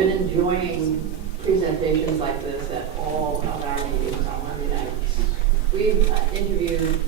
been enjoying presentations like this at all of our meetings on Monday nights. We've interviewed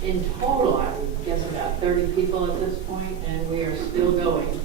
in total, I would guess, about 30 people at this point, and we are still going.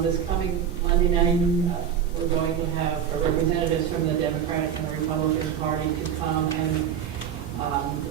This coming Monday night, we're going to have representatives from the Democratic and the Republican Party to come, and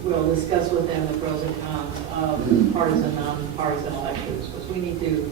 we'll discuss with them the pros and cons of partisan, non-partisan elections, because we need to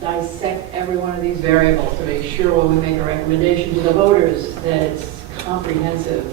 dissect every one of these variables to make sure when we make a recommendation to the voters that it's comprehensive.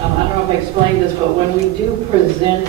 I don't know if I explained this, but when we do present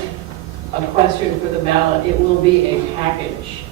a question for the ballot, it will be a package.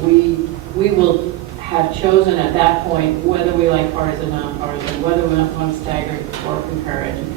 We will have chosen at that point whether we like partisan, nonpartisan, whether we want staggered or concurrent.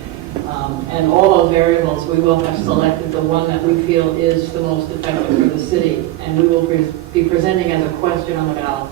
And all those variables, we will have selected the one that we feel is the most effective for the city. And we will be presenting as a question on the ballot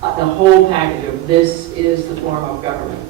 the whole package of this is the form of government.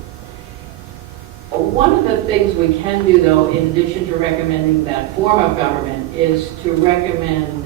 One of the things we can do, though, in addition to recommending that form of government, is to recommend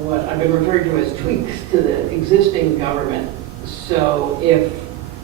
what I've been referring to as tweaks to the existing government. So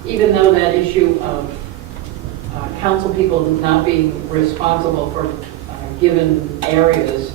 even though that issue of council people not being responsible for given areas,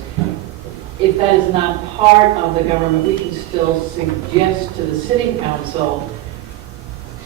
if that is not part of the government, we can still suggest to the city council,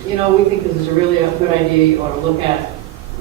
we think this is really a good idea. You ought to look at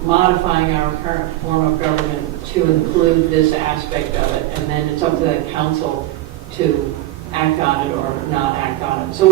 modifying our current form of government to include this aspect of it, and then it's up to the council to act on it or not act on it. So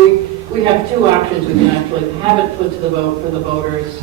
we have two options. We can actually have it put to the vote for the voters,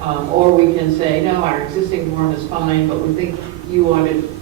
or we can say, no, our existing form is fine, but we think you ought to,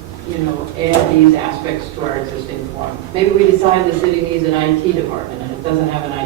add these aspects to our existing form. Maybe we decide the city needs an IT department and it doesn't have an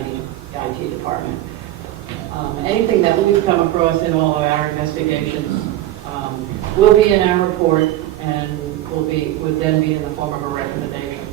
IT department. Anything that we've come across in all of our investigations will be in our report and would then be in the form of a recommendation.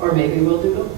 Or maybe we'll do both.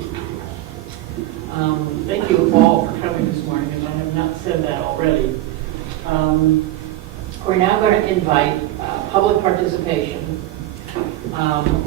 Thank you all for coming this morning, and I have not said that already. We're now going to invite public participation.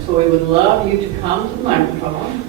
So we would love you to come to the microphone,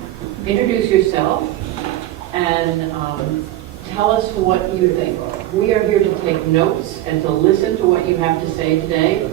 introduce yourself, and tell us what you think. We are here to take notes and to listen to what you have to say today.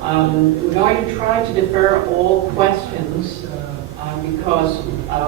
We're going to try to defer all questions because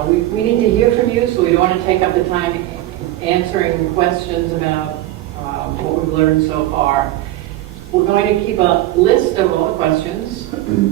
we need to hear from you, so we don't want to take up the time answering questions about what we've learned so far. We're going to keep a list of all the questions,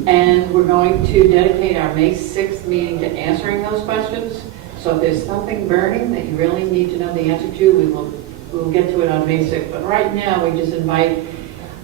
and we're going to dedicate our May 6th meeting to answering those questions. So if there's something burning that you really need to know the answer to, we'll get to it on May 6th. But right now, we just invite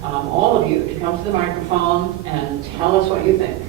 all of you to come to the microphone and tell us what you think.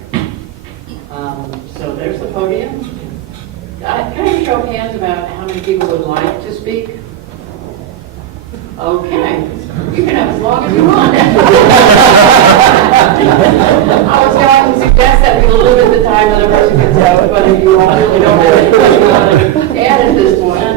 So there's the podium. Can I have a show of hands about how many people would like to speak? Okay. You can have as long as you want. I was going to suggest that we limit the time that a person can tell, but if you really don't have anything you want to add at this point.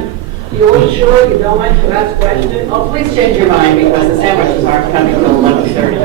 You're sure you don't want to ask questions? Oh, please change your mind because the sandwiches aren't coming till 11:30.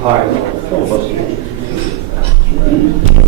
Hi.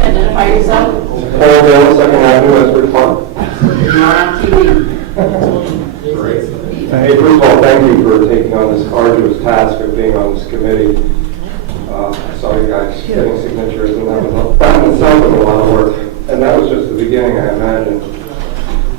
Identify yourself. Paul Dale, 2nd Avenue, Asbury Park. You're on TV. Great. Hey, first of all, thank you for taking on this arduous task of being on this committee. I saw you guys getting signatures, and that in itself was a lot of work. And that was just the beginning, I imagine.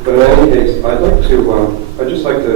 But in any case, I'd just like to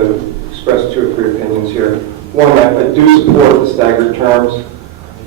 express 2 or 3 opinions here. One, I do support the staggered terms.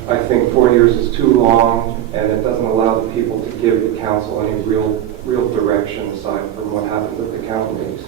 I think 4 years is too long, and it doesn't allow the people to give the council any real direction aside from what happens at the council meetings.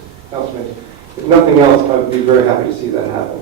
If nothing else, I'd be very happy to see that happen.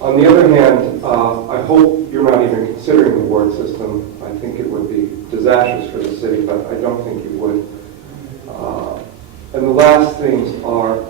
On the other hand, I hope you're not even considering the ward system. I think it would be disastrous for the city, but I don't think you would. And the last things are,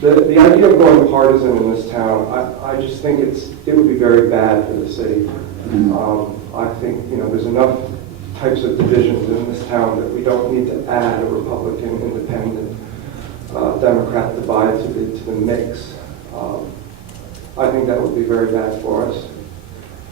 the idea of going partisan in this town, I just think it would be very bad for the city. I think, there's enough types of divisions in this town that we don't need to add a Republican, Independent, Democrat divide to the mix. I think that would be very bad for us.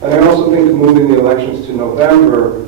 And I also think moving the elections to November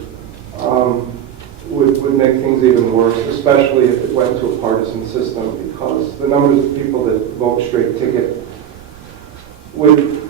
would make make things even worse, especially if it went to a partisan system, because the numbers of people that vote straight ticket would,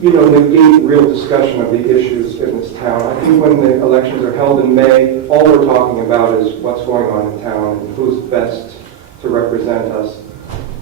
negate real discussion of the issues in this town. I think when the elections are held in May, all we're talking about is what's going on in town and who's best to represent us.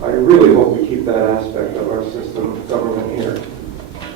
I really hope we keep that aspect of our system of government here.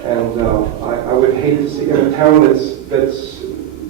And I would hate to see in a town that's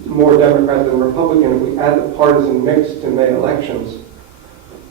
more Democrat than Republican, if we add the partisan mix to May elections,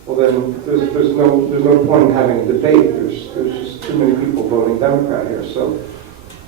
well then there's no point in having a debate. There's just too many people voting Democrat here. So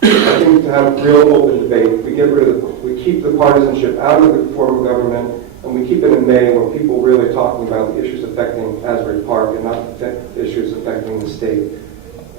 I think to have real open debate, we keep the partisanship out of the form of government, and we keep it in May when people really talking about the issues affecting Asbury Park and not the issues affecting the state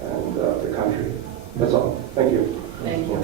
and the country. That's all. Thank you. Thank you.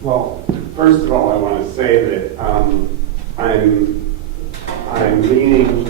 Well, first of all, I want to say that I'm leaning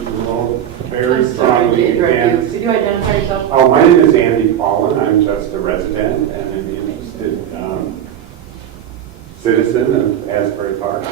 very I'm sorry to strongly interrupt you. against. Could you identify yourself? Oh, my name is Andy Paulin. I'm just a resident and an interested citizen of Asbury Park.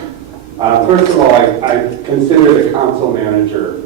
First of all, I consider the council manager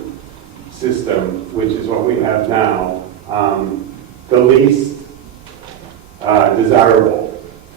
system, which is what we have now, the least desirable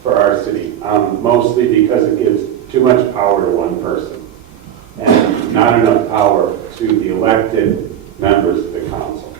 for our city, mostly because it gives too much power to one person and not enough power to the elected members of the council.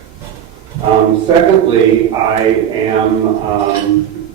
Secondly, I am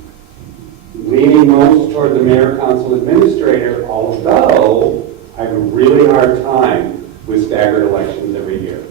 leaning most toward the mayor council administrator, although I have a really hard time with staggered elections every year.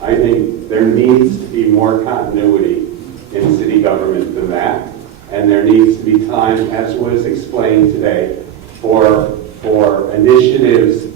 I think there needs to be more continuity in city government than that, and there needs to be time, as was explained today, for initiatives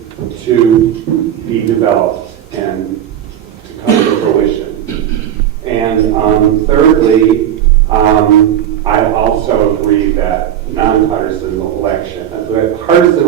to be developed and to come to fruition. And thirdly, I also agree that partisan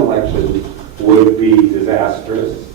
elections would be disastrous,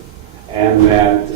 and that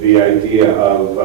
the idea of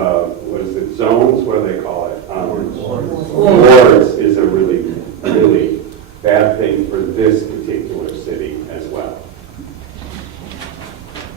what is it, zones? What do they call it? Wards is a really, really bad thing for this particular city as well.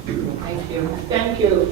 Thank you. Thank you.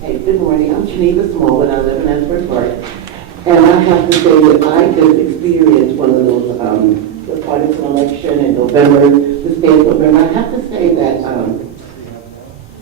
Hey, good morning. I'm Geneva Small, and I live in Asbury Park. And I have to say that I just experienced one of those, the partisan election in November, the state of November. I have to say that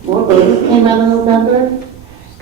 more voters came out in November,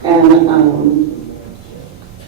and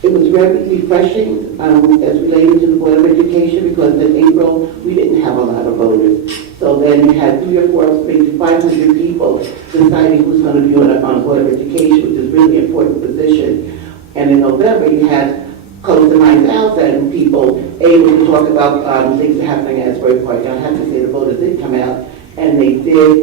it was very refreshing as related to the Board of Education, because in April we didn't have a lot of voters. So then you had 3 or 4, maybe 500 people deciding who's going to be on the Board of Education, which is really an important position. And in November you had close to 9,000 people able to talk about things that are happening at Asbury Park. And I have to say the voters did come out, and they did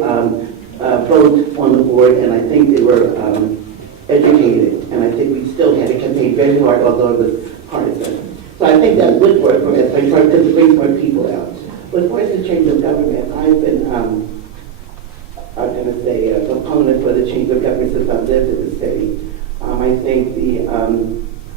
vote on the board, and I think they were educated. And I think we still had to campaign very hard, although it was partisan. So I think that would work for Asbury Park because it brings more people out. But as far as the change of government, I've been, I'm going to say, a proponent for the change of government since I've lived in the city. I think the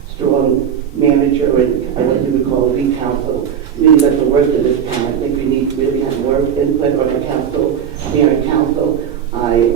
strong manager and what we would call lead council really let the work of this town. I think we need to really have more input on the council, mayor and council. I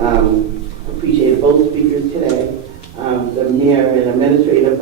appreciate both speakers today. The mayor and administrative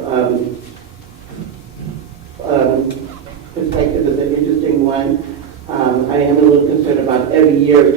perspective is an interesting one. I am a little concerned about every year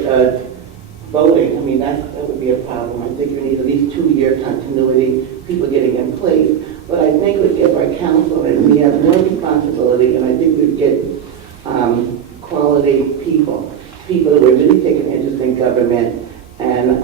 voting. I mean, that would be a problem. I think we need at least 2-year continuity, people getting in place. But I think it would give our council, and we have more responsibility, and I think we'd get quality people that would really take an interest in government. And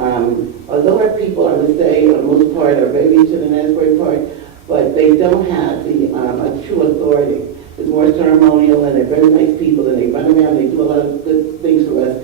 although our people, I would say, for the most part, are very interested in Asbury Park, but they don't have the a true authority. It's more ceremonial, and they're very nice people, and they run around, they do a lot of good things for us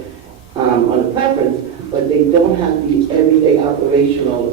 on a preference, but they don't have the everyday operational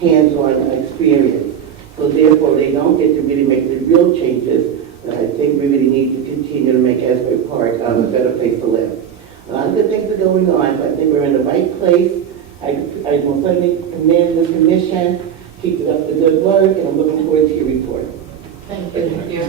hands-on experience. So therefore, they don't get to really make the real changes that I think we really need to continue to make Asbury Park a better place to live. A lot of good things are going on, but I think we're in the right place. I will certainly commend the commission, keep it up the good work, and I'm looking forward to your report. Thank you.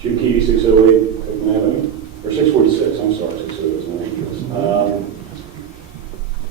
Jim Keady, 608 Cookman Avenue, or 646, I'm sorry, 608 is my address.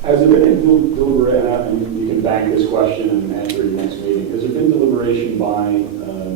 Has there been any deliberation, and you can bank this question and answer it in the next meeting, has there been deliberation by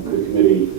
the committee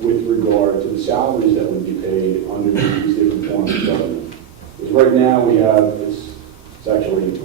with regard to the salaries that would be paid under these different forms of government? Because right now we have, it's actually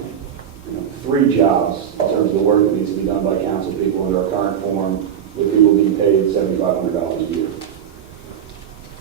3 jobs in terms of the work that needs to be done by council people under our current form, with people being paid $7,500 a year.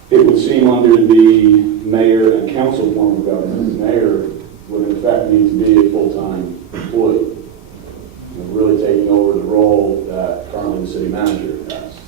It would seem under the mayor and council form of government, the mayor would in effect need to be a full-time employee, really taking over the role that currently the city manager has.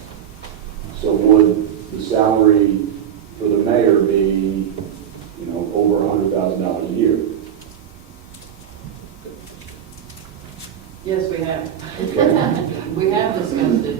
So would the salary for the mayor be, over $100,000 a year? Yes, we have. Okay. We have discussed it.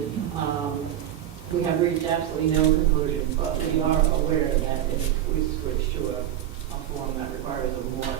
We have reached absolutely no conclusion, but we are aware that if we switch to a form that requires a more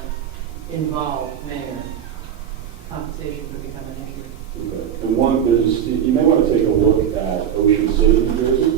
involved mayor, compensation could become an issue. Okay. And you may want to take a look at Ocean City, New Jersey.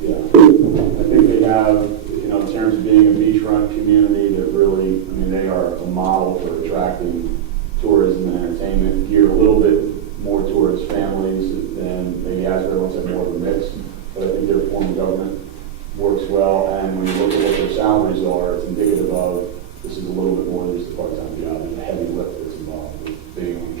Yeah. I think they have, in terms of being a beachfront community, that really, they are a model for attracting tourism and entertainment, geared a little bit more towards families than maybe Asbury wants to have more of a mix. But I think their form of government works well, and when you look at what their salaries are, it's indicative of this is a little bit more than just a part-time job and the heavy lift that's involved with being on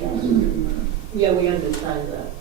council. Yeah, we understand that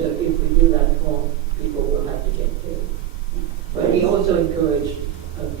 if we do that form, people will have to get paid. But we also encourage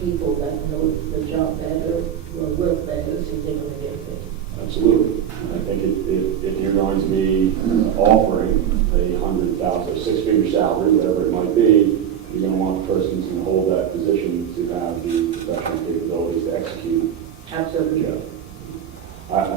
people that know the job better, will work better, so they're going to get paid. Absolutely. I think if you're going to be offering a $100,000, 6-figure salary, whatever it might be, you're going to want the person who's going to hold that position to have the professional capabilities to execute. Absolutely. Yeah.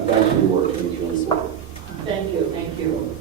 Thanks for your work. I think it's really important. Thank you,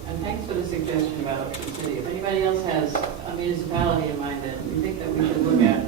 and thanks for the suggestion about Ocean City. If anybody else has a municipality in mind that we think that we should look at,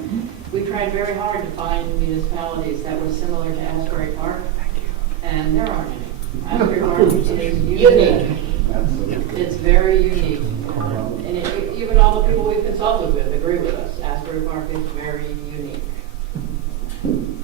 we tried very hard to find municipalities that were similar to Asbury Park, and there aren't any. Asbury Park is unique. It's very unique, and even all the people we've consulted with agree with us. Asbury Park is very unique.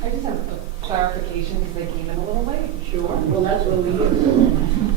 I just have a clarification because I came in a little late. Sure. Well, that's what we do.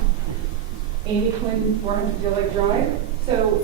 Amy Quinn, 400 Deal Lake Drive. So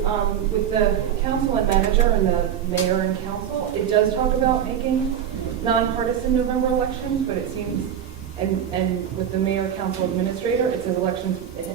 with the council and manager and the mayor and council, it does talk about making nonpartisan November elections, but it seems, and with the mayor, council, administrator, it says elections, it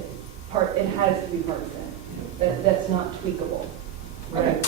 has to be partisan. That's not tweakable. Right.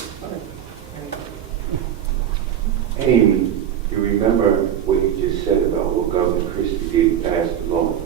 Amy, you remember what you just said about what Governor Christie did pass the law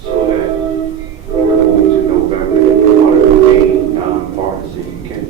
so that we're going to November in order to remain nonpartisan, you can.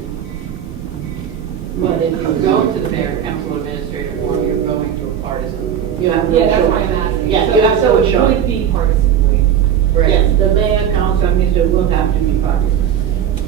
But if you go to the mayor, council, administrator form, you're going to a partisan. You have to Yeah, that's show. why I'm asking. Yeah, you have to so it show. would be partisan. Right. Yes, the mayor, council, and minister will have to be partisan.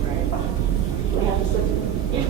Right. We have to sit. Yeah.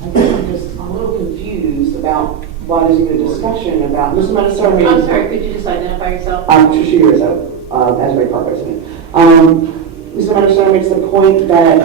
I think I'm just a little confused about why there's been a discussion about, Mr. Minister, I'm sorry, could you just identify yourself? Tricia Years, Asbury Park resident. Mr. Minister makes the point that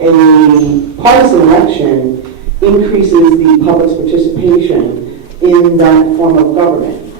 a partisan election increases the public's participation in that form of government.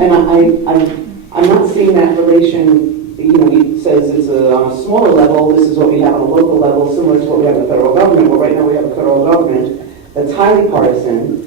And I'm not seeing that relation, he says it's on a smaller level, this is what we have on a local level, similar to what we have in the federal government. Well, right now we have a federal government that's highly partisan.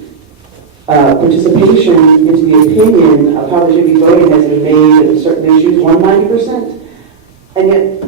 Participation into the opinion of how they should be voting has been made in certain issues 190%. And yet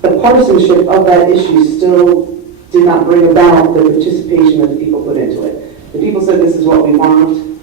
the partisanship of that issue still did not bring about the participation that the people put into it. The people said this is what we want,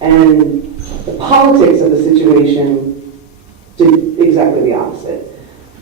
and the politics of the situation did exactly the opposite.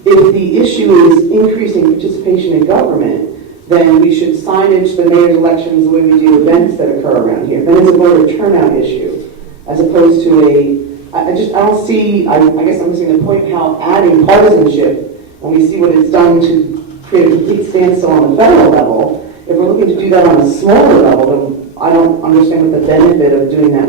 If the issue is increasing participation in government, then we should signage the mayor's elections the way we do events that occur around here. Then it's a voter turnout issue, as opposed to I don't see, I guess I'm missing the point how adding partisanship, when we see what it's done to create a complete standstill on the federal level, if we're looking to do that on a smaller level, then I don't understand what the benefit of doing that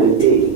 would be.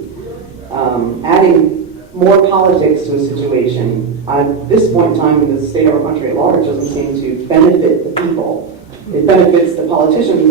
Adding more politics to a situation, at this point in time in the state of our country at large, doesn't seem to benefit the people. It benefits the politicians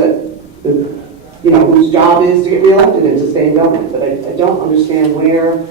whose job is to get reelected and to stay in government. But I don't understand where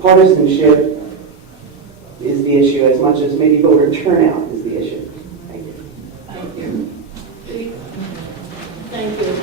partisanship is the issue as much as maybe voter turnout is the issue. Thank you. Thank you. Please. Thank you.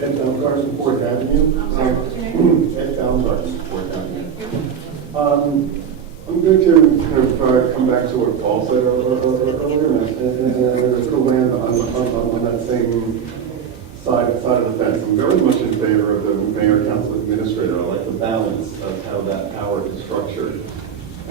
Ed Baumgarten, Fourth Avenue. Ed Baumgarten, Fourth Avenue. I'm going to kind of come back to what Paul said earlier and to land on that same side of the fence. I'm very much in favor of the mayor council administrator. I like the balance of how that power is structured.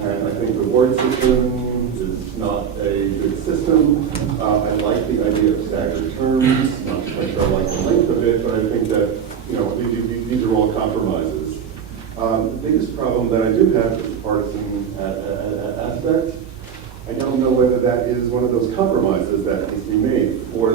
And I think the ward system is not a good system. I like the idea of staggered terms. Not quite sure I like the length of it, but I think that, these are all compromises. The biggest problem that I do have is the partisan aspect. I don't know whether that is one of those compromises that needs to be made for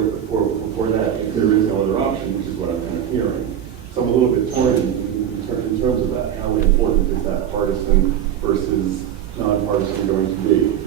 that, if there is no other option, which is what I'm kind of hearing. So I'm a little bit torn in terms of that. How important is that partisan versus nonpartisan going to be?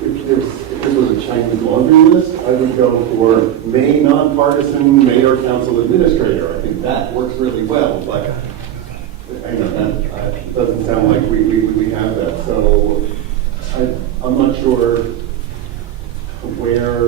If this was a Chinese laundry list, I would go for nonpartisan mayor council administrator. I think that works really well, but it doesn't sound like we have that. So I'm not sure where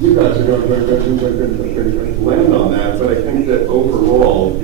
you guys are going to land on that, but I think that overall, I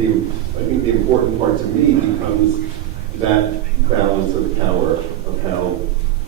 think the important part to me becomes that balance of power,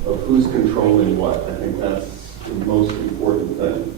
of who's controlling what. I think that's the most important thing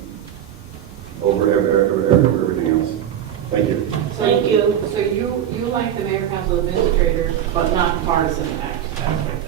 over everything else. Thank you. Thank you. So you like the mayor council administrator, but not partisan aspect.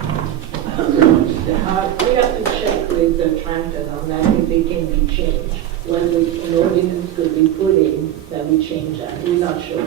We have to check with the Transit on that if it can be changed. When an ordinance could be put in, that we change that. We're not sure.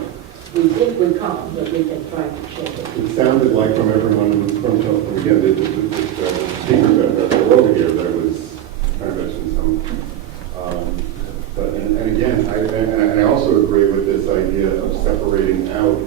We think we can't, but we can try to change it. It sounded like from everyone, from again, the speakers that were over here, that it was kind of mentioned some. But again, I also agree with this idea of separating out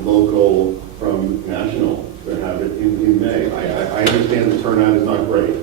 local from national to have it in May. I understand the turnout is not great,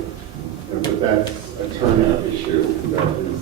but that's a turnout issue that is,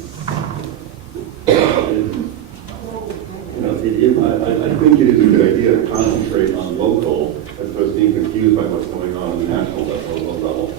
I think it is a good idea to concentrate on local as opposed to being confused by what's going on the national level.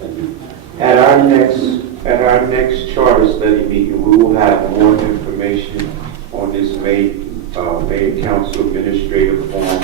Thank you. At our next charter study meeting, we will have more information on this mayor council administrative form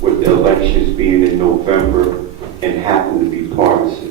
with the elections being in November and happen to be partisan.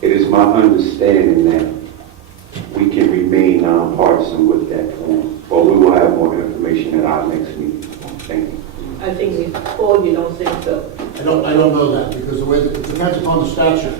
It is my understanding that we can remain nonpartisan with that form, but we will have more information at our next meeting. Thank you. I think Paul, you don't think so? I don't know that, because the way, it depends upon the statute.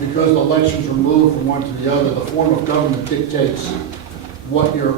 Because the elections are moved from one to the other, the form of government dictates what you are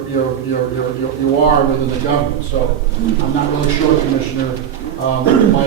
within the government. So I'm not really sure, Commissioner. My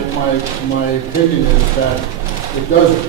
opinion is that it doesn't.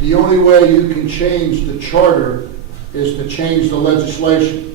The only way you can change the charter is to change the legislation.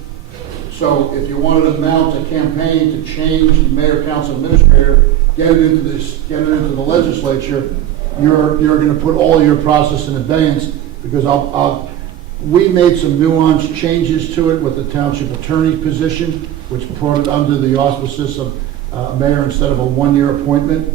So if you wanted to mount a campaign to change the mayor council administrator, get it into the legislature, you're going to put all your process in abeyance, because we made some nuanced changes to it with the township attorney's position, which brought it under the auspices of mayor instead of a one-year appointment.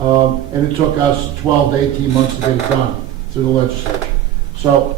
And it took us 12 to 18 months to get it done through the legislature. So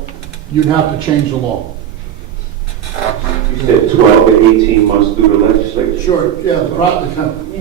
you'd have to change the law. You said 12 to 18 months through the legislature? Sure, yeah,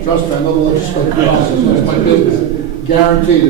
trust me, I know the legislative process, that's my business. Guaranteed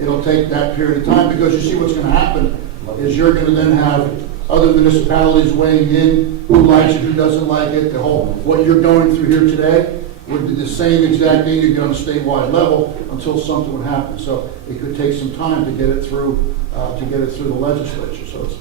it'll take that period of time, because you see what's going to happen is you're going to then have other municipalities weighing in, who likes it, who doesn't like it, what you're going through here today would be the same exact thing you get on a statewide level until something would happen. So it could take some time to get it through the legislature, so it's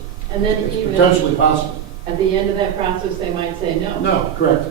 even potentially possible. At the end of that process, they might say no. No, correct.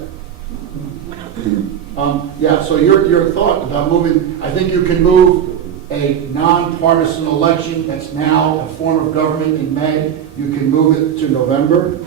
Yeah, so your thought about moving, I think you can move a nonpartisan election that's now a form of government in May, you can move it to November,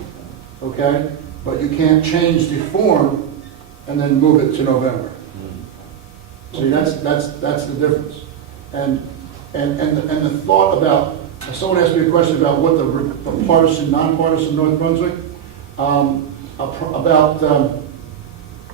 okay? But you can't change the form and then move it to November. See, that's the difference. And the thought about, someone asked me a question about what the partisan, nonpartisan North Brunswick,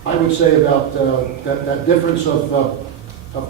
I would say about that difference of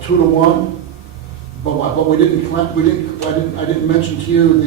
2 to 1. But I didn't mention to you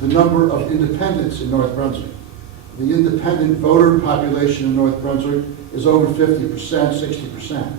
the number of independents in North Brunswick. The independent voter population in North Brunswick is over 50%, 60%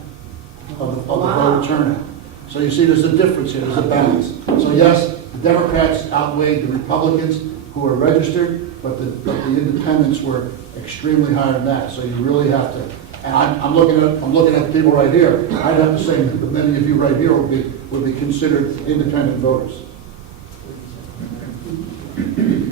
of the voter turnout. So you see, there's a difference here, there's a balance. So yes, the Democrats outweighed the Republicans who are registered, but the independents were extremely higher than that. So you really have to. And I'm looking at people right here. I'd have to say that many of you right here would be considered independent voters.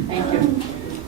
Thank you.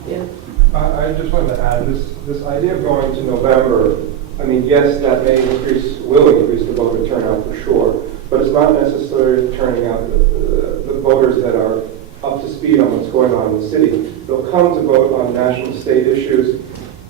Yeah. I just wanted to add, this idea of going to November, I mean, yes, that will increase the voter turnout for sure, but it's not necessarily turning out the voters that are up to speed on what's going on in the city. They'll come to vote on national state issues,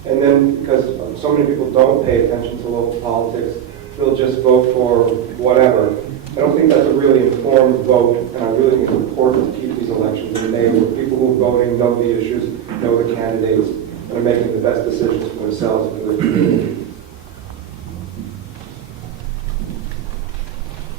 and then because so many people don't pay attention to local politics, they'll just vote for whatever. I don't think that's a really informed vote, and I really think it's important to keep these elections in May where people who are voting know the issues, know the candidates, and are making the best decisions for themselves and for their community.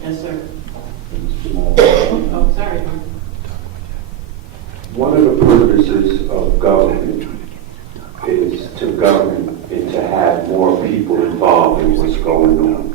Yes, sir. Jamal. Oh, sorry. One of the purposes of government is to govern and to have more people involved in what's going on.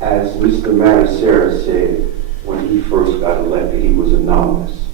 As Mr. Maricera said, when he first got elected, he was a novice.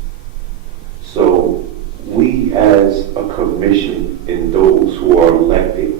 So we as a commission and those who are elected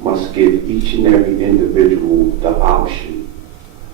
must give each and every individual the option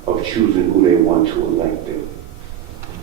of choosing who they want to elect them.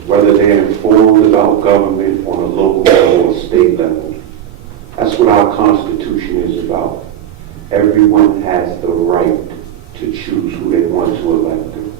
Whether they're informed about government on a local level or state level. That's what our Constitution is about. Everyone has the right to choose who they want to elect them.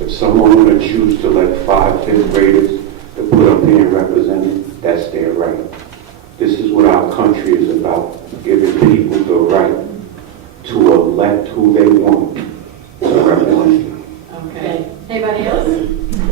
If someone were to choose to elect 5 fifth graders to put up there and represent them, that's their right. This is what our country is about, giving people the right to elect who they want to represent them. Okay. Anybody else?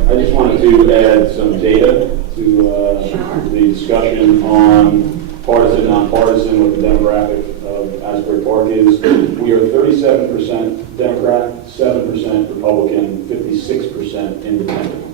I just wanted to add some data to the discussion on partisan, nonpartisan, what the demographic of Asbury Park is. We are 37% Democrat, 7% Republican, 56% Independent.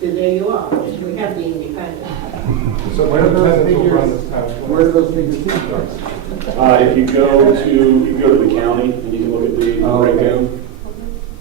So there you are, we have the independent. So where do those figures come from? If you go to the county and you can look at the breakdown.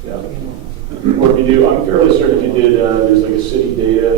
Yeah. Or if you do, I'm fairly certain if you did, there's like a city data,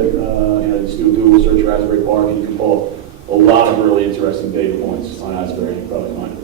just do a Google search for Asbury Park and you can pull up a lot of really interesting data points on Asbury. You can probably find it.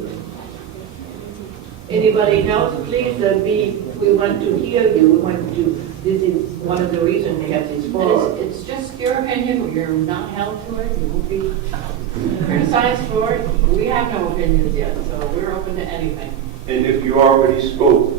Anybody else, please, we want to hear you, this is one of the reasons we have this forum. It's just your opinion, you're not held to it, you will be criticized for it. We have no opinions yet, so we're open to anything. And if you already spoke,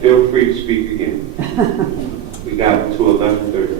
feel free to speak again. We got until 11:30.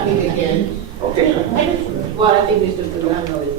Speak again. Okay. Well, I think Mr. Fulano is.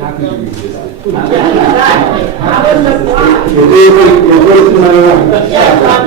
How could you resist it? Exactly. I was surprised. You're wasting my life. Yes, I'm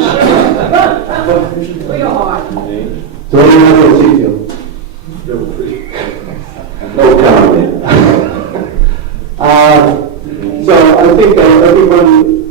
sure. We are. So what do you want to see you? No comment. So I think that everyone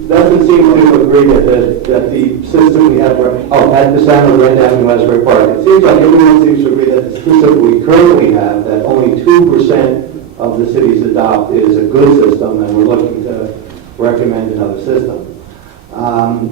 doesn't seem to agree that the system we have at the San Lorenzo Avenue, Asbury Park, it seems like everyone seems to agree that the system we currently have, that only 2% of the cities adopt, is a good system, and we're looking to recommend another system.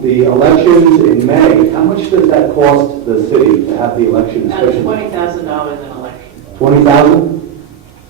The elections in May, how much does that cost the city to have the election? $20,000 an election. 20,000?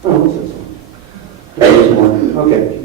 Oh, what's this? That is more. Okay.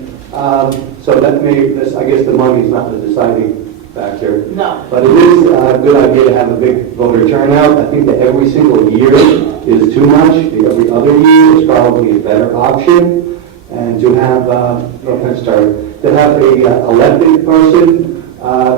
So that I guess the money is not the deciding factor. No. But it is a good idea to have a big voter turnout. I think that every single year is too much. Every other year is probably a better option. And to have, to have a elected person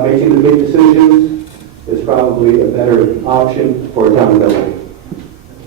making the big decisions is probably a better option for accountability.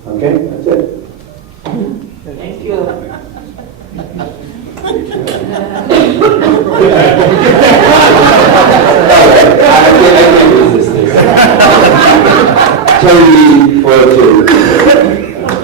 Okay, that's it. Thank you. I can't resist this. Tony for two.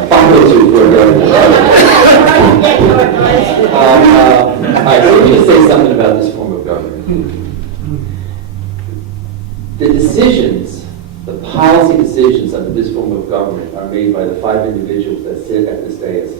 Funko two for all right, so let me just say something about this form of government. The decisions, the policy decisions under this form of government are made by the 5 individuals that sit at this dais.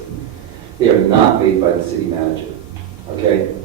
They are not made by the city manager, okay?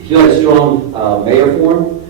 If you had a strong mayor form,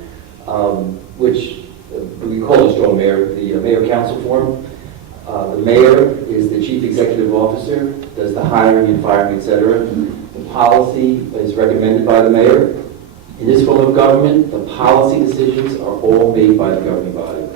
which we call a strong mayor, the mayor-council form, the mayor is the chief executive officer, does the hiring and firing, etc. The policy is recommended by the mayor. In this form of government, the policy decisions are all made by the governing body.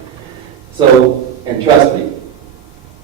So, and trust me,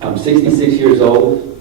I'm 66 years old.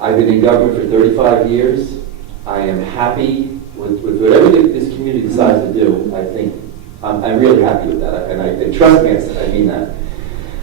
I've been in government for 35 years. I am happy with whatever this community decides to do. I think I'm really happy with that. And trust me, I mean that.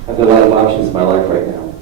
I've got a lot of options in my life right now.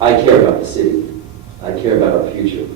I care about the city. I care about our future.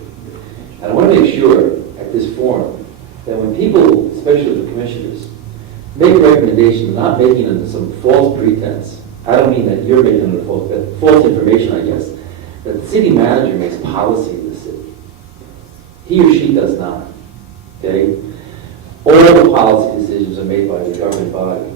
And I want to make sure at this forum that when people, especially the commissioners, make recommendations, not making it under some false pretense. I don't mean that you're making it false information, I guess. That the city manager makes policy in the city. He or she does not. Okay? All the policy decisions are made by the governing body.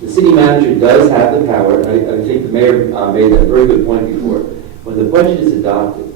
The city manager does have the power, and I think the mayor made a very good point before. When the budget is adopted,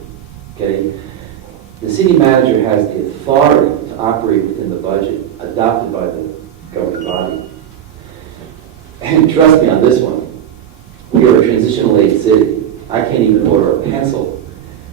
okay, the city manager has the authority to operate within the budget adopted by the governing body. And trust me on this one, we are a transitional aid city. I can't even order a pencil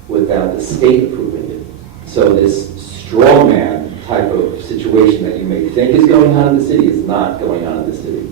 without the state approving it. So this strongman type of situation that you may think is going on in the city is not going on in the city.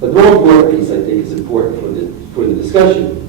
But the more important piece I think is important for the discussion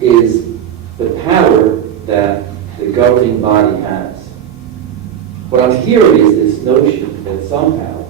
is the power that the governing body has. What I'm hearing is this notion that somehow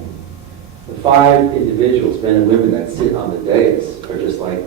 the 5 individuals, men and women that sit on the dais, are just like,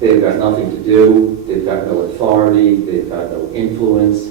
they've got nothing to do, they've got no authority, they've got no influence.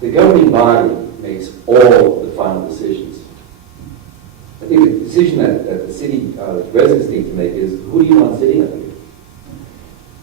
The governing body makes all the final decisions. I think the decision that the city residents need to make is, who do you want sitting up here?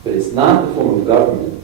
But it's not the form of government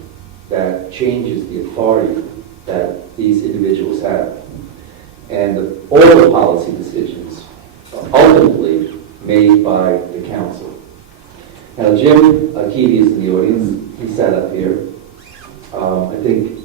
that changes the authority that these individuals have. And all the policy decisions are ultimately made by the council. Now, Jim Keevy is in the audience. He sat up here. I think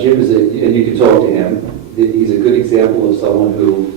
Jim is and you can talk to him. He's a good example of someone who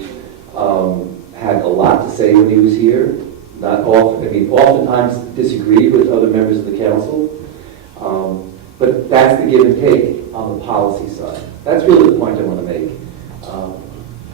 had a lot to say when he was here. Not often, oftentimes disagreed with other members of the council. But that's the give and take on the policy side. That's really the point I want to make.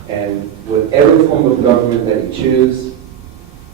And whatever form of government that you choose,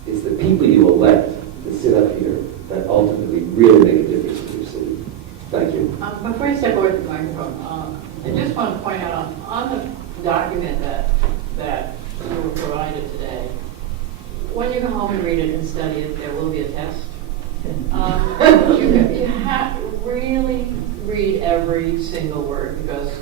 it's the people you elect to sit up here that ultimately really make a difference in your city. Thank you. Before you step away from the microphone, I just want to point out on the document that you were provided today, when you go home and read it and study it, there will be a test. You have to really read every single word, because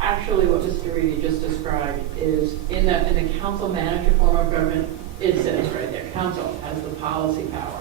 actually what Mr. Reedy just described is in the council manager form of government, it says right there, council has the policy power.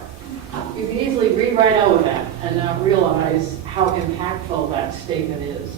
You can easily read right over that and not realize how impactful that statement is.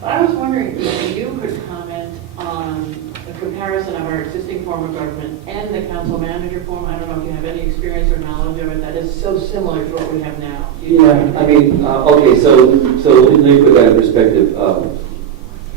But I was wondering if you could comment on the comparison of our existing form of government and the council manager form. I don't know if you have any experience or knowledge of it that is so similar to what we have now. Okay, so let me put that in perspective.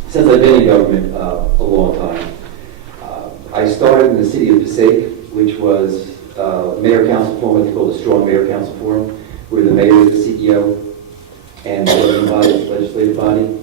Since I've been in government a long time, I started in the city of Passaic, which was mayor-council form, what they call the strong mayor-council form, where the mayor is the CEO and the governing body is the legislative body.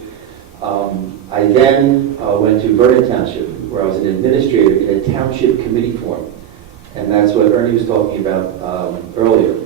I then went to Vernon Township, where I was an administrator in a township committee form. And that's what Ernie was talking about earlier.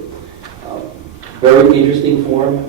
Very interesting form.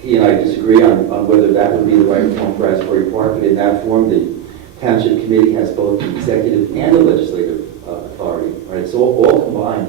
He and I disagree on whether that would be the right form for Asbury Park, but in that form, the township committee has both the executive and the legislative authority, or right? So all combined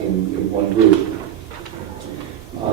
in one group.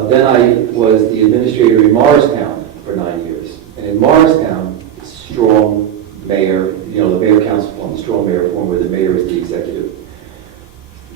Then I was the administrator in Morristown for 9 years. And in Morristown, strong mayor, the mayor council form, the strong mayor form where the mayor is the executive.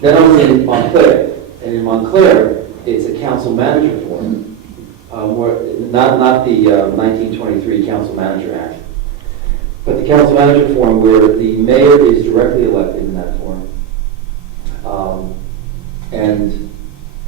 Then I was in Montclair. And in Montclair, it's a council manager form, not the 1923 Council Manager Act, but the council manager form where the mayor is directly elected in that form.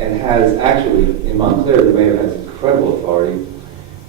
And has actually, in Montclair, the mayor has incredible authority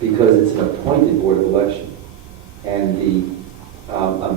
because it's an appointed board of election. And the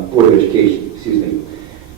Board of Education, excuse me.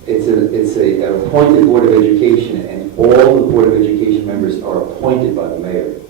It's an appointed Board of Education, and all the Board of Education members are appointed by the mayor.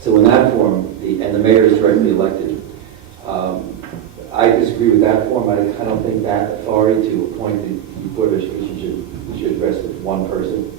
So in that form, and the mayor is directly elected. I disagree with that form. I don't think that authority to appoint the Board of Education should rest with one person.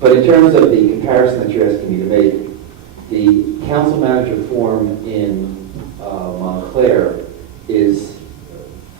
But in terms of the comparison that you're asking me to make, the council manager form in Montclair is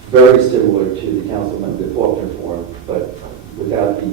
very similar to the the Faulkner form, but without the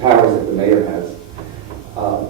powers that the mayor has.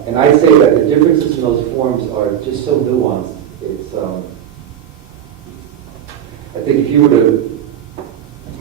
And I say that the differences in those forms are just so nuanced. It's I think if you were to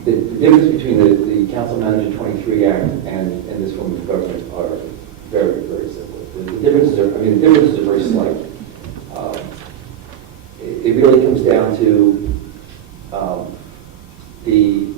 the difference between the Council Manager 23 Act and this form of government are very, very simple. The differences are very slight. It really comes down to the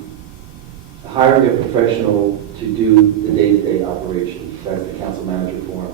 hiring a professional to do the day-to-day operation. That's the council manager form.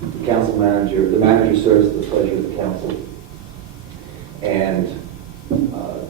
The manager serves at the pleasure of the council. And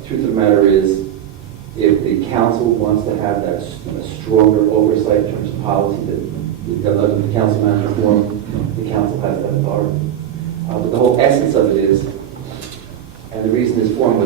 truth of the matter is, if the council wants to have that stronger oversight in terms of policy that under the council manager form, the council has that authority. But the whole essence of it is, and the reason this form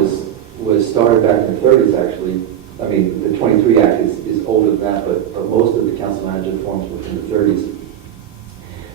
was started back in the 30s actually, I mean, the 23 Act is older than that, but most of the council manager forms were from the 30s,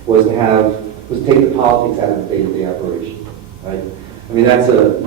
was to take the politics out of the day-to-day operation, right? I mean, that's a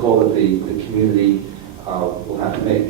call that the community will have to make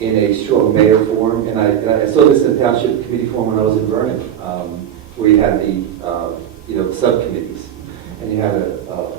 in a strong mayor form. And I saw this in the township committee form when I was in Vernon, where you had the subcommittees, and you had a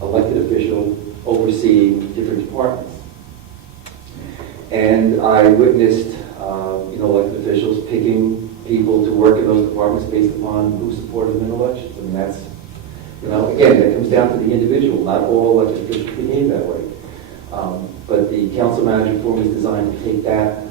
elected official overseeing different departments. And I witnessed, elected officials picking people to work in those departments based upon who supported them in elections. I mean, that's, again, that comes down to the individual. Not all elected officials behave that way. But the council manager form is designed to take that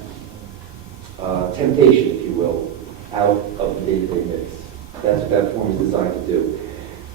temptation, if you will, out of the day-to-day mix. That's what that form is designed to do.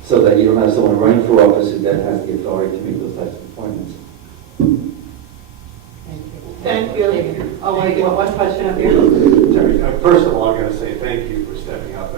So that you don't have someone running for office who then has the authority to make those types of appointments. Thank you. Oh, wait, you want one question up here? Terry, first of all, I got to say thank you for stepping up.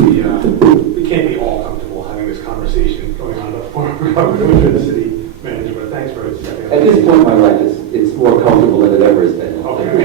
We can't be all comfortable having this conversation going on the form of government with the city manager, but thanks for stepping up. At this point in my life, it's more comfortable than it ever has been. Okay.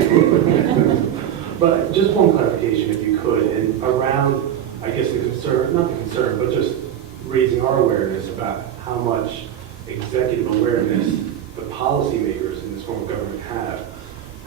But just one clarification, if you could, and around, I guess the concern, not the concern, but just raising our awareness about how much executive awareness the policymakers in this form of government have.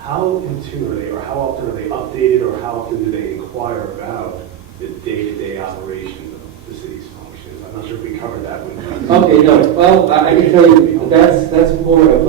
How in tune are they, or how often are they updated, or how often do they inquire about the day-to-day operation of the city's functions? I'm not sure if we covered that with you. Okay, no. Well, I can tell you that's more of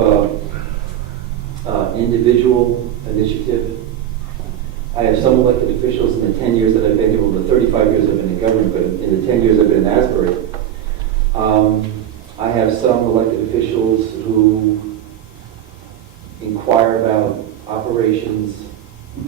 a individual initiative. I have some elected officials in the 10 years that I've been here, well, the 35 years I've been in government, but in the 10 years I've been in Asbury, I have some elected officials who inquire about operations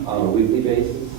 on a weekly basis,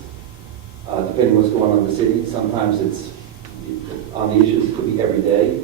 depending what's going on in the city. Sometimes it's on the issues, it could be every day.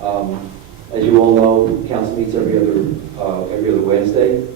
As you all know, council meets every other Wednesday,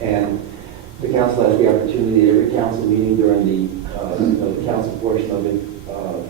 and the council has the opportunity at every council meeting during the council portion of it,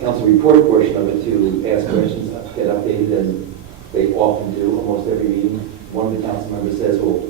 council report portion of it, to ask questions, get updated, and they often do, almost every meeting. One of the council members says, well,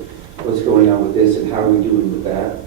what's going on with this and how are we doing with that?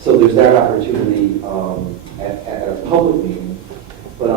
So there's that opportunity at a public meeting, but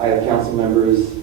I have council members,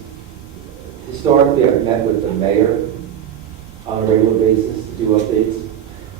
historically I've met with the mayor on a regular basis to do updates.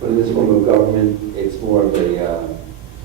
But in this form of government, it's more of a,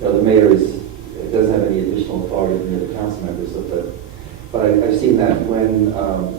the mayor doesn't have any additional authority than the other council members. But I've seen that when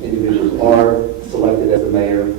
individuals are selected as the mayor,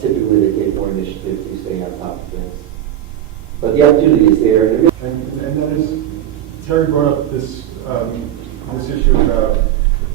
typically they take more initiative to stay on top of things. But the opportunity is there. And that is, Terry brought up this issue about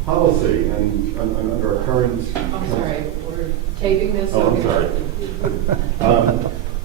policy and under our current. I'm sorry, we're taping this. Oh, I'm sorry.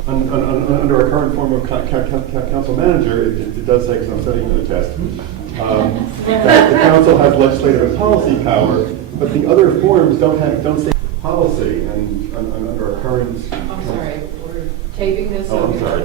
Under our current form of council manager, it does say, because I'm studying for the test, that the council has legislative and policy power, but the other forms don't say policy and under our current. I'm sorry, we're taping this. Oh, I'm sorry.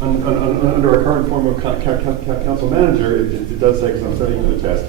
Under our current form of council manager, it does say, because I'm studying for the test,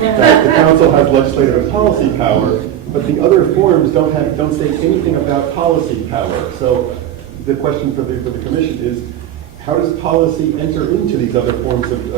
that the council has legislative and policy power, but the other forms don't say anything about policy power. So the question for the commission is, how does policy enter into these other forms of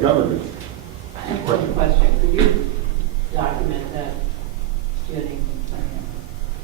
government? One question, could you document that, Jenny?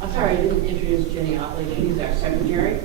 I'm sorry, I didn't introduce Jenny Otley, she's our secretary.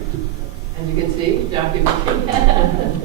As you can see, documenting that.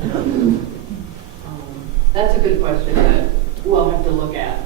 That's a good question that we'll have to look at.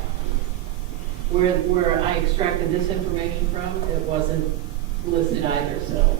Where I extracted this information from, it wasn't listed either, so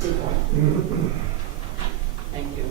good point. Thank you.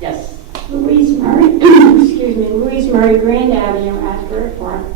Yes. Louise Murray, excuse me, Louise Murray, Grand Avenue, Asbury Park,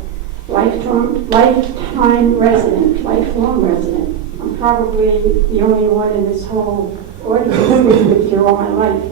lifetime resident, lifelong resident. I'm probably the only one in this whole audience who's lived here all my life.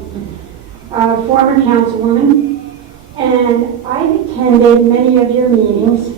Former councilwoman, and I've attended many of your meetings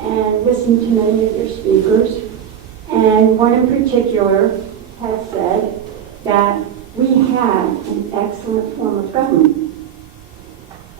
and listened to many of your speakers, and one in particular has said that we have an excellent form of government.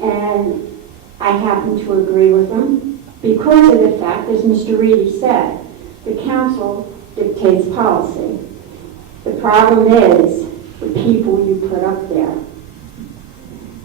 And I happen to agree with them because of the fact, as Mr. Reedy said, the council dictates policy. The problem is the people you put up there.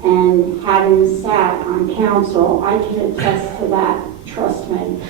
And having sat on council, I can attest to that, trust me.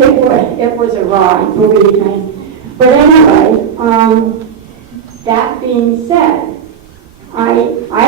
It was a ride, believe me. But anyway, that being said, I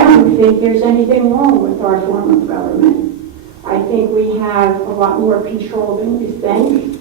don't think there's anything wrong with our form of government. I think we have a lot more control than we think.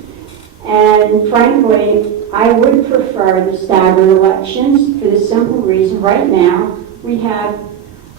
And frankly, I would prefer the staggered elections for the simple reason right now we have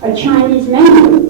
a Chinese menu.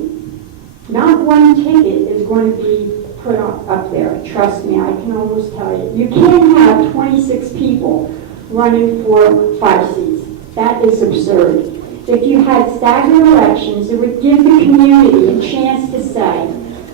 Not one ticket is going to be put up there. Trust me, I can almost tell you. You can't have 26 people running for 5 seats. That is absurd. If you had staggered elections, it would give the community a chance to say,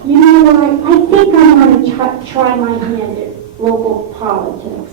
you know what, I think I'm going to try my hand at local politics.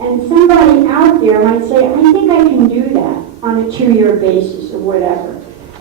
And somebody out there might say, I think I can do that on a 2-year basis or whatever.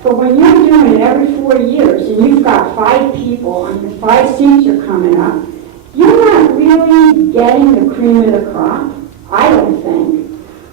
But when you're doing it every 4 years and you've got 5 people and the 5 seats are coming up, you're not really getting the cream of the crop, I don't think.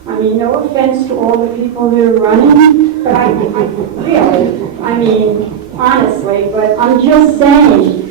I mean, no offense to all the people that are running, but I really, I mean, honestly, but I'm just saying,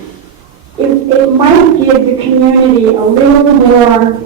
it might give the community a little more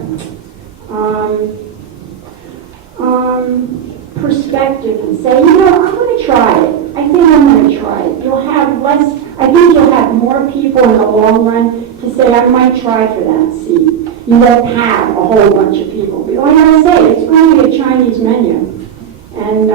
perspective and say, you know, I'm going to try it. I think I'm going to try it. You'll have less, I think you'll have more people in the long run to say, I might try for that seat. You won't have a whole bunch of people. But like I say, it's going to be a Chinese menu. And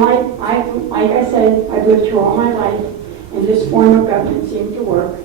like I said, I've lived through all my life, and this form of government seemed to work.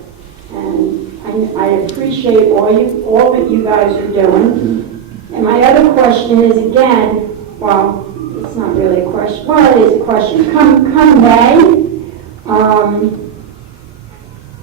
And I appreciate all that you guys are doing. And my other question is, again, well, it's not really a question. Well, it is a question. Come May,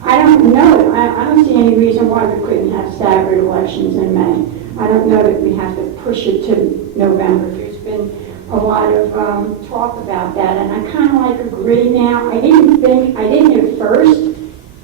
I don't know. I don't see any reason why we couldn't have staggered elections in May. I don't know that we have to push it to November. There's been a lot of talk about that, and I kind of like agree now. I didn't at first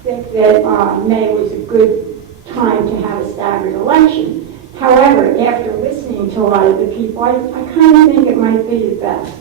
think that May was a good time to have a staggered election. However, after listening to a lot of the people, I kind of think it might be the best,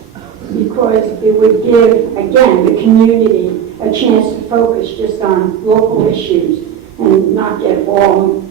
because it would give, again, the community a chance to focus just on local issues and not get all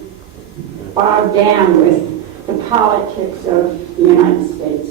bogged down with the politics of the United States.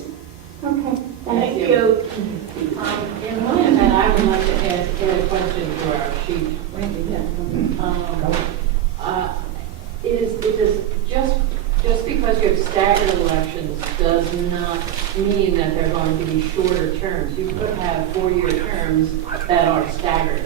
Okay, Thank you. In one event, I would like to add a question to our sheet. It is just because you have staggered elections does not mean that they're going to be shorter terms. You could have 4-year terms that are staggered.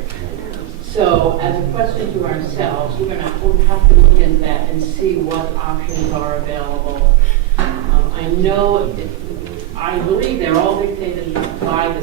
So as a question to ourselves, we'll have to look into that and see what options are available. I believe they're all dictated by the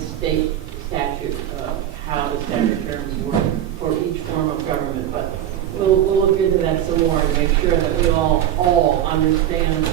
state statute of how the staggered terms work for each form of government, but we'll look into that some more and make sure that we all understand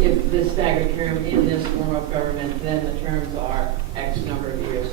if the staggered term in this form of government, then the terms are X number of years.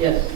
Yes.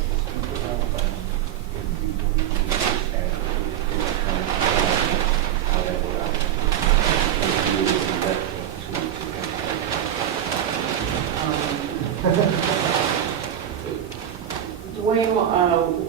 Dwayne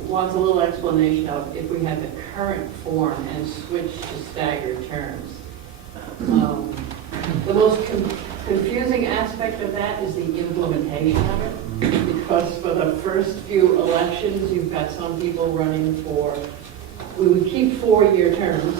wants a little explanation of if we had the current form and switch to staggered terms. The most confusing aspect of that is the implementation of it, because for the first few elections, you've got some people running for, we would keep 4-year terms.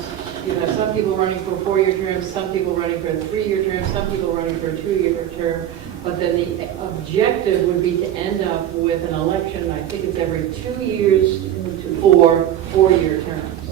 You have some people running for 4-year terms, some people running for a 3-year term, some people running for a 2-year term. But then the objective would be to end up with an election, I think it's every 2 years for 4-year terms.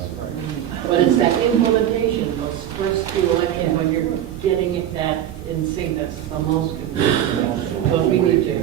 But it's that implementation, those first few elections, when you're getting that in sync, that's the most confusing. But we need to.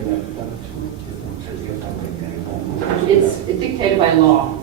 It's dictated by law.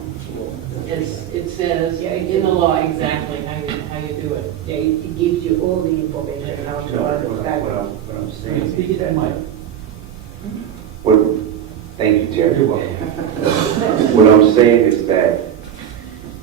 It says in the law exactly how you do it. Yeah, it gives you all the information how to understand. What I'm saying is that thank you, Terry. What I'm saying is that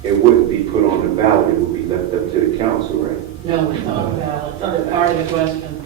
it wouldn't be put on the ballot, it would be left up to the council, right? No, it's not a ballot. That's part of the question.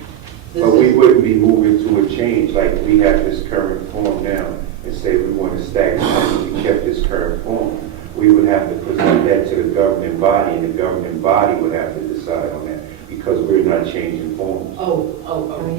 But we wouldn't be moving to a change like we have this current form now and say we want to stagger something, we kept this current form. We would have to present that to the governing body, and the governing body would have to decide on that because we're not changing forms.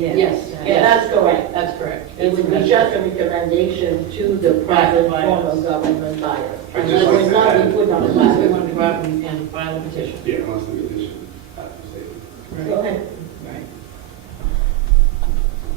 Yes. Yeah, that's correct. That's correct. It would be just a recommendation to the present form of government buyer. And Just that like would not that. be put on the Unless we ballot. want to go out and file a petition. Yeah, unless the petition has to say. Go ahead. Right.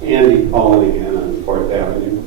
Andy Paulin again on 4th Avenue.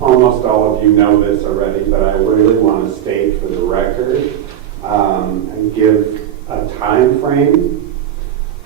Almost all of you know this already, but I really want to state for the record and give a time frame.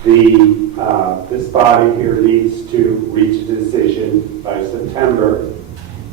This body here needs to reach a decision by September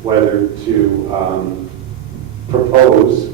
whether to propose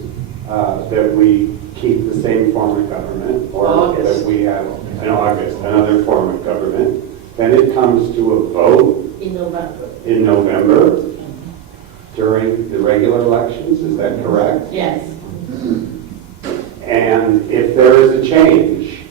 that we keep the same form of government or August. that we have in August another form of government. Then it comes to a vote In November. in November during the regular elections, is that correct? Yes. And if there is a change,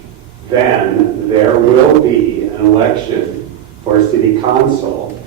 then there will be an election for city council,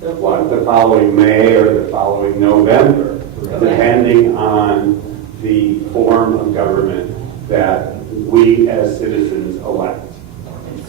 the following May or the following November, depending on the form of government that we as citizens elect.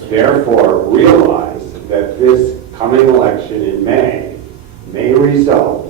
Therefore, realize that this coming election in May result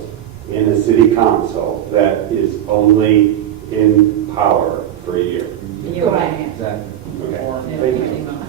in a city council that is only in power for a year. You're right. Exactly. Okay. Thank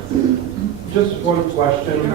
you. Just one question.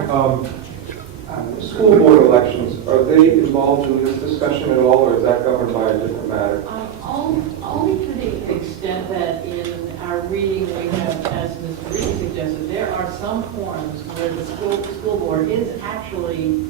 School board elections, are they involved in this discussion at all, or is that governed by a different matter? Only to the extent that in our reading we have, as Mr. Reed suggested, there are some forms where the school board is actually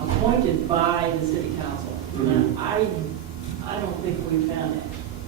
appointed by the city council. And I don't think we found it,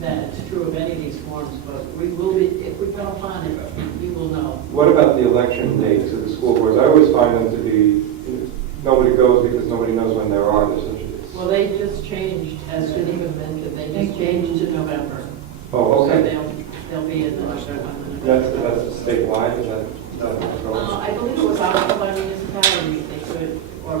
that it's true of any of these forms, but we will be, if we come upon it, you will know. What about the election dates of the school boards? I always find them to be, nobody goes because nobody knows when there are. Well, they just changed, as Geneva mentioned, they just changed to November. Oh, okay. So they'll be in November. That's statewide, is that? I believe it was opted by municipalities, they could, or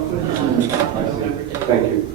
put it on the November date. Thank you.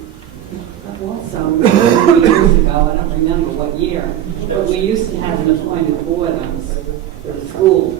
Also, many years ago, I don't remember what year, but we used to have an appointed board on school,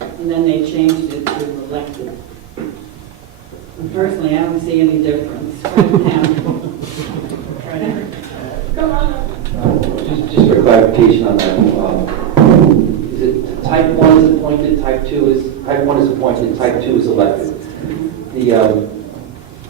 and then they changed it to elected. And personally, I don't see any difference right now. Come on up. Just for clarification on that, is it type 1 is appointed, type 2 is, type 1 is appointed, type 2 is elected?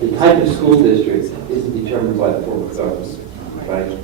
The type of school district isn't determined by the form of government, right?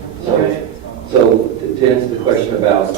So to answer the question about,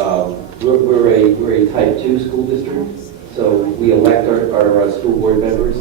we're a type 2 school district, so we elect our school board members.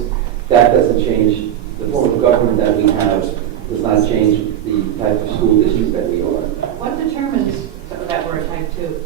That doesn't change, the form of government that we have does not change the type of school district that we are. What determines that we're a type 2?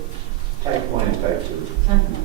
Type 1 and type 2.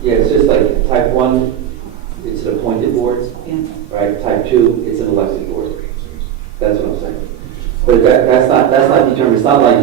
Yeah, it's just like type 1, it's an appointed board, Yeah. right? Type 2, it's an elected board. That's what I'm saying. But that's not determined. It's not like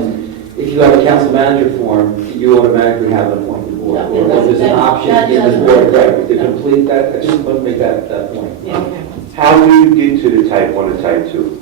if you have a council manager form, you automatically have an appointed board. No, Or there's an option that in the doesn't- board, right, to complete that. I just want to make that point. Okay. How do you get to the type 1 and type 2?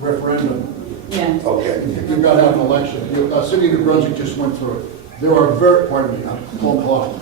Referendum. Yeah. Okay. You've got to have an election. City of New Brunswick just went through it. There are pardon me, I'm Paul Clark.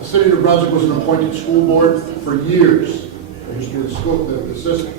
The City of New Brunswick was an appointed school board for years. They used to be the system.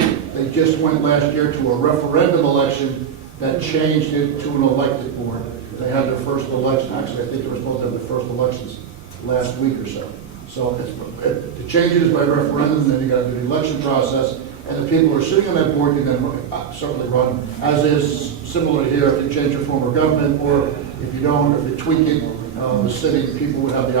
They just went last year to a referendum election that changed it to an elected board. They had their first election, actually, I think they were supposed to have their first elections last week or so. So the change is by referendum, and then you got to do the election process, and the people who are sitting on that board can then certainly run, as is similar here, if you change your form of government, or if you don't, if you tweak it, the city, people would have the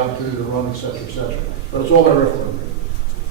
opportunity to run, et cetera, et cetera. But it's all by referendum.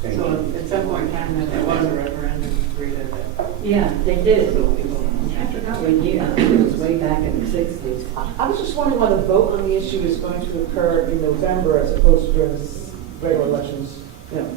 So at some point in time, there was a referendum for either that. Yeah, they did. I forgot what year, I think it was way back in the 60s. I was just wondering why the vote on the issue is going to occur in November as opposed to during the regular elections. You know,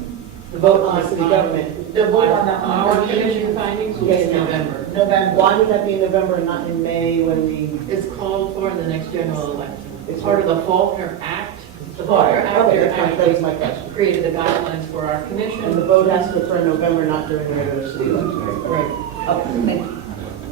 the vote on the city government. The vote on our commission findings will be in November. November. Why would that be in November and not in May when the? It's called for in the next general election. It's part of the Faulkner Act. The Faulkner Act Okay, that was my actually question. created the guidelines for our commission. And the vote has to occur in November, not during the regular city election. Right. Okay, thank you.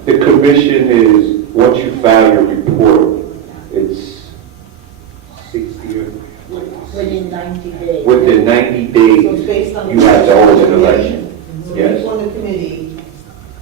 The commission is, once you file your report, it's 60 or Within 90 days. within 90 So it's days, based on. you have to hold an election. So Yes. each on the committee,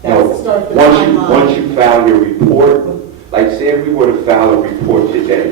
No, that's the start of the once timeline. you file your report, like say if we were to file a report today,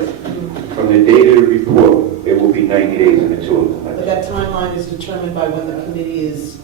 from the date of the report, it will be 90 days until But that timeline is determined by when the committee is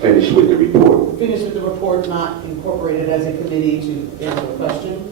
finished with the report. finished with the report, not incorporated as a committee to answer a question?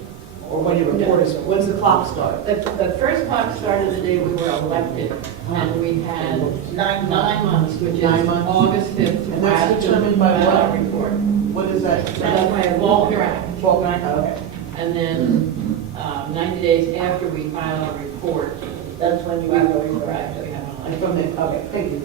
Or when your report is, when's the clock start? The first clock started the day we were elected, and we had 9 months, which is 9 months. August 5th. And that's determined by file our what? report. What is that? So that's why Faulkner Act. Okay. And then 90 days after we file our report, That's when you we have have to a correct. we have an And election. from there, okay, thank you.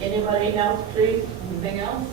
Anybody else, please? Anything else?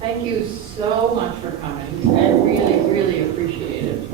Thank you so much for coming. I really, really appreciate it.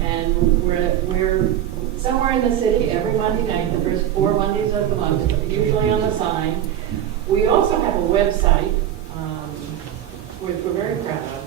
And we're somewhere in the city every Monday night, the first 4 Mondays of the month, usually on the sign. We also have a website, which we're very proud of.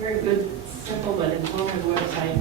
Very good, simple but informative website.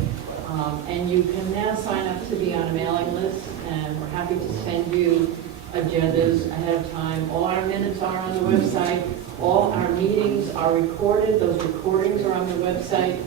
And you can now sign up to be on a mailing list, and we're happy to send you agendas ahead of time. All our minutes are on the website. All our meetings are recorded. Those recordings are on the website.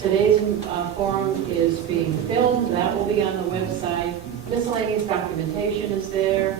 Today's forum is being filmed. That will be on the website. Miscellaneous documentation is there.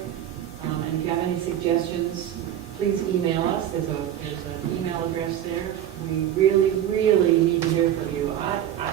And if you have any suggestions, please email us. There's an email address there. We really, really need to hear from you.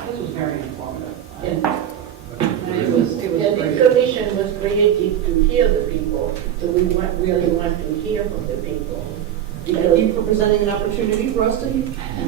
This was very informative. And it was Yeah, the great. commission was created to hear the people, so we really want to hear from the people. Thank you for presenting an opportunity for us to.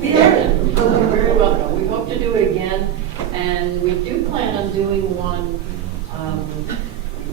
Yeah, you're very welcome. We hope to do it again, and we do plan on doing one,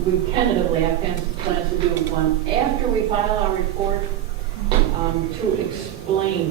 we tentatively have plans to do one after we file our report, to explain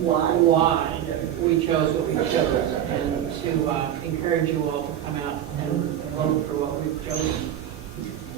why we chose what we chose, and to encourage you all to come out and vote for what we've chosen.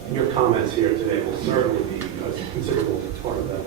And your comments here today will certainly be a considerable part of that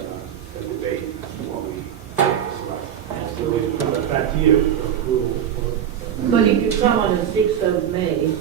debate while we select. Absolutely. Back to you. But if you come on the 6th of May,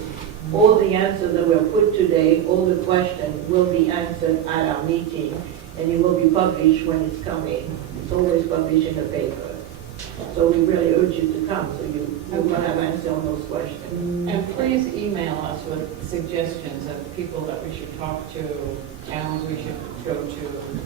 all the answers that were put today, all the questions will be answered at our meeting, and it will be published when it's coming. It's always published in the paper. So we really urge you to come, so you will have answers on those questions. And please email us with suggestions of people that we should talk to, towns we should go to.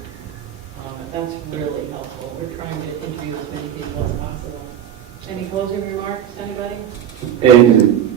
That's really helpful. We're trying to interview as many people as possible. Any closing remarks, anybody? And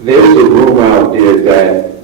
there's a rumor out there that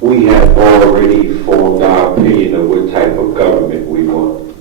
we have already formed our opinion of what type of government we want.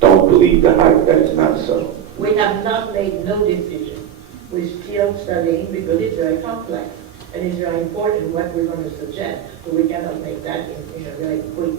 Don't believe the hype, that is not so. We have not made no decision. We're still studying because it's very complex and it's very important what we're going to suggest. So we cannot make that in a very quick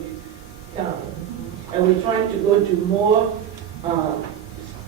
time. And we're trying to go to more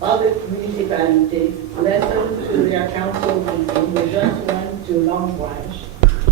other municipalities, listen to their council meeting. We just went to Long Branch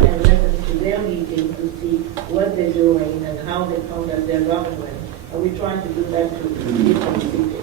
and listen to their meeting to see what they're doing and how they conduct their government. And we're trying to do that to different cities.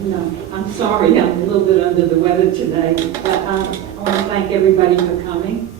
No, I'm sorry, I'm a little bit under the weather today, but I want to thank everybody for coming.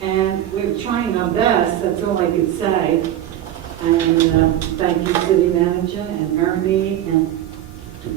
And we're trying our best, that's all I could say. And thank you, City Manager and Ernie and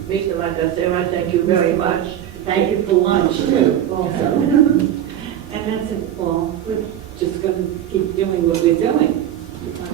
Mr. Matacera, thank you very much. thank you for lunch too, also. And that's it, well, we're just going to keep doing what we're doing.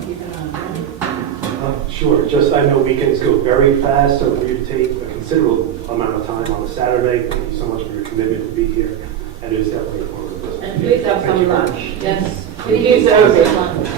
Keep it on. Sure, just I know weekends go very fast, so for you to take a considerable amount of time on a Saturday, thank you so much for your commitment to be here, and it is definitely a forward of business. And please have some lunch. Yes, We please. deserve it.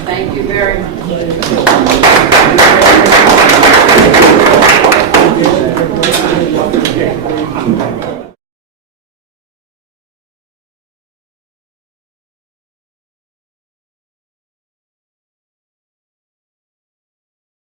Thank you very much.